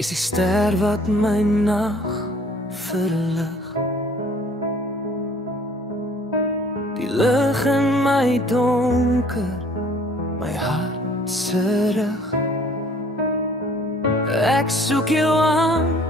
Jy is die ster wat my nag verlig, die lig in my donker, my hart se rug. Ek soek jou hand,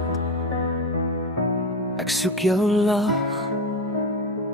ek soek jou lach,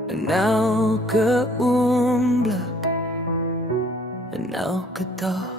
in elke oomblik, in elke dag.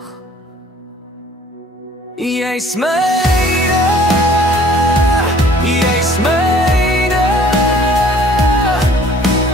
Jy's myne, jy's myne,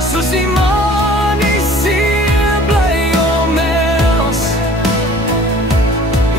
soos die maan die see bly omhels.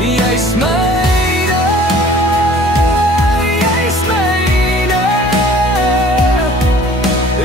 Jy's myne, jy's myne,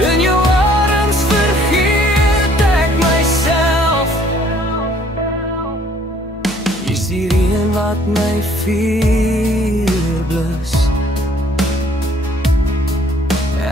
in jou arms vergeet ek myself. Jy's die reën wat my vuur blus,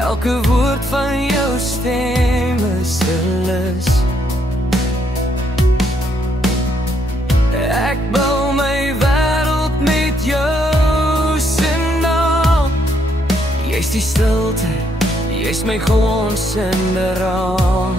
elke woord van jou stem is 'n lus. Ek bou my wêreld met jou se naam. Jy's die stilte, jy's my glans in die raam.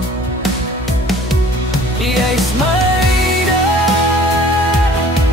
Jy's myne,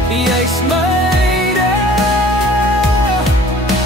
jy's myne,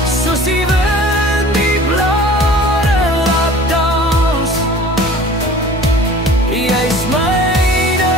soos die wind die blare laat dans. Jy's myne,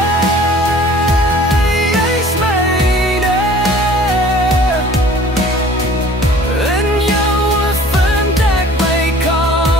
jy's myne, in jou vind ek my kans.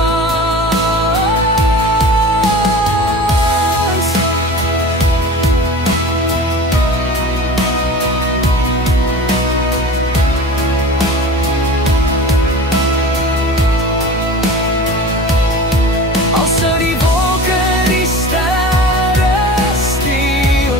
Al sou die wolke die sterre steel,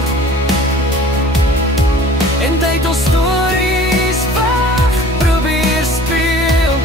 en tyd ons stories weg probeer speel,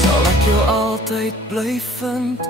sal ek jou altyd bly vind.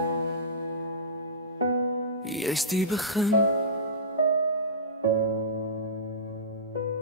Jy's die begin,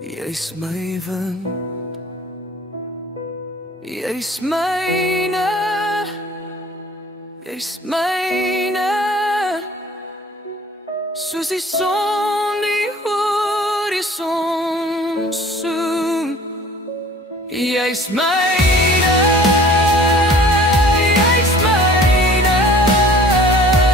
jy's my wind, jy's myne, jy's myne, soos die son die horison soen. Jy's myne.